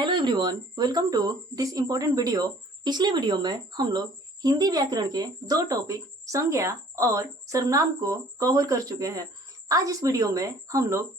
Hello everyone, welcome to this important video. पिछले video में हम लोग हिंदी व्याकरण के दो टॉपिक संज्ञा और सर्वनाम को कवर कर चुके हैं। आज इस वीडियो में हम लोग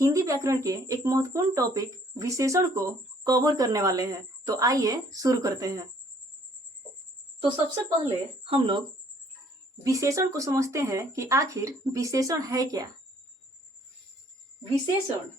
हिंदी व्याकरण के एक महत्वपूर्ण टॉपिक विशेषण को कवर करने वाले हैं। तो आइए शुरू करते हैं। तो सबसे पहले हम लोग विशेषण को समझते हैं कि आखिर विशेषण है क्या। विशेषण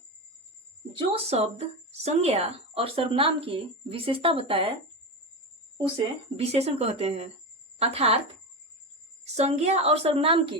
जो शब्द संज्ञा और सर्वनाम की विशेषता बताए उसे विशेषण कहते हैं। अर्थात संज्ञा और सर्वनाम की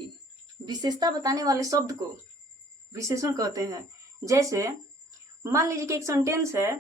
विशेषता बताने वाले शब्द को विशेषण कहते हैं। जैसे मान लीजिए कि एक सेंटेंस है,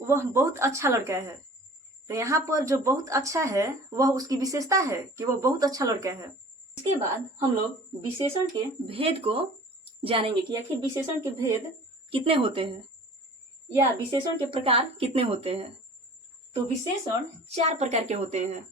वह बहुत अच्छा लड़का है। तो यहाँ पर जो बहुत अच्छा है वह उसकी विशेषता है कि वह बहुत अच्छा लड़का है। इसके बाद हम लोग विशेषण के भेद को जानेंगे कि आखिर विशेषण के भेद कितने होते हैं या विशेषण के प्रकार कितने होते हैं। तो विशेषण 4 प्रकार के होते हैं।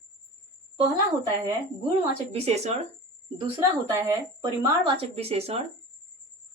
पहला होता है गुणवाचक विशेषण, दूसरा होता है परिमाणवाचक विशेषण,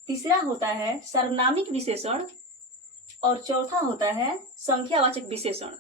तीसरा होता है सार्वनामिक विशेषण और चौथा होता है संख्यावाचक विशेषण।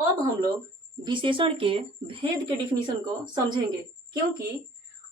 अब हम लोग विशेषण के भेद के डिफिनीशन को समझेंगे, क्योंकि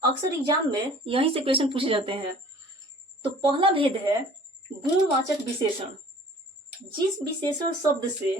अक्सर एग्जाम में यहीं से क्वेश्चन पूछे जाते हैं। तो पहला भेद है गुणवाचक विशेषण। जिस विशेषण शब्द से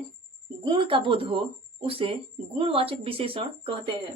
गुण का बोध हो उसे गुणवाचक विशेषण कहते हैं।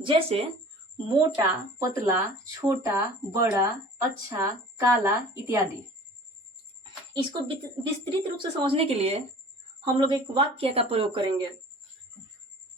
जैसे मोटा, पतला, छोटा, बड़ा, अच्छा, काला इत्यादि। इसको विस्तृत रूप से समझने के लिए हम लोग एक वाक्य का प्रयोग करेंगे।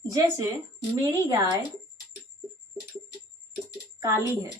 जैसे मेरी गाय काली है।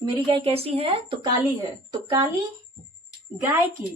मेरी गाय कैसी है? तो काली है। तो काली गाय की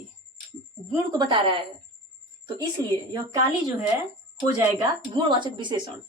गुण को बता रहा है, तो इसलिए यह काली जो है हो जाएगा गुणवाचक विशेषण।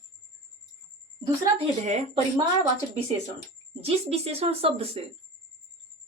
दूसरा भेद है परिमाणवाचक विशेषण। जिस विशेषण शब्द से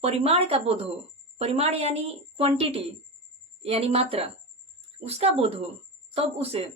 परिमाण का बोध हो, परिमाण यानी क्वांटिटी यानी मात्रा, उसका बोध हो, तब उसे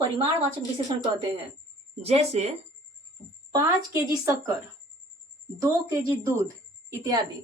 परिमाणवाचक विशेषण कहते हैं। जैसे 5 केजी शक्कर, 2 केजी दूध इत्यादि।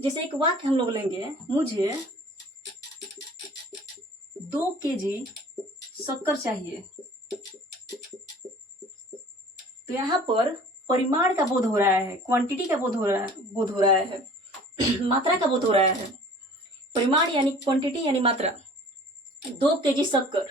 जैसे एक वाक्य हम लोग लेंगे, मुझे 2 केजी शक्कर चाहिए। तो यहाँ पर परिमाण का बोध हो रहा है, क्वांटिटी का बोध हो रहा है, मात्रा का बोध हो रहा है। परिमाण यानी क्वांटिटी यानी मात्रा। 2 केजी शक्कर,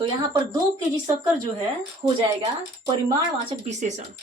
तो यहाँ पर 2 केजी शक्कर जो है हो जाएगा परिमाणवाचक विशेषण।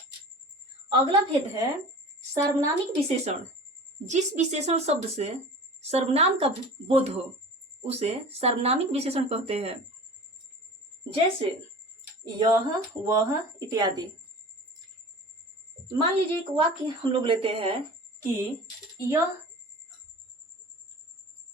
अगला भेद है सार्वनामिक विशेषण। जिस विशेषण शब्द से सर्वनाम का बोध हो उसे सार्वनामिक विशेषण कहते हैं। जैसे यह, वह इत्यादि। मान लीजिए एक वाक्य हम लोग लेते हैं कि यह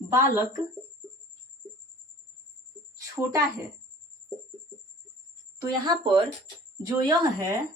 बालक छोटा है। तो यहाँ पर जो यह है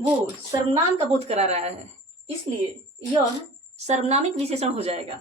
वो सर्वनाम का बोध करा रहा है, इसलिए यह सर्वनामिक विशेषण हो जाएगा।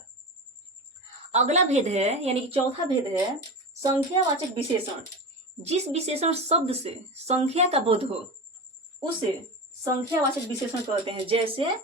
अगला भेद है यानी कि चौथा भेद है संख्यावाचक विशेषण। जिस विशेषण शब्द से संख्या का बोध हो उसे संख्यावाचक विशेषण कहते हैं। जैसे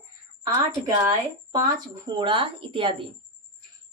8 गाय, 5 घोड़ा इत्यादि।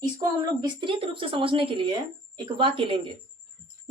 इसको हम लोग विस्तृत रूप से समझने के लिए एक वाक्य लेंगे।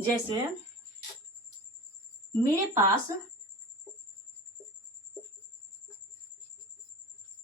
जैसे मेरे पास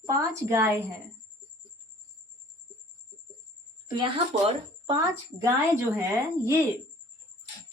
5 गाय है। तो यहाँ पर 5 गाय जो है ये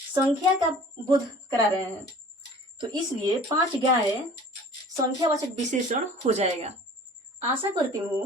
संख्या का बोध करा रहे हैं, तो इसलिए 5 गाय संख्यावाचक विशेषण हो जाएगा। आशा करती हूँ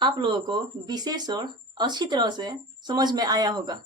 आप लोगों को विशेषण अच्छी तरह से समझ में आया होगा।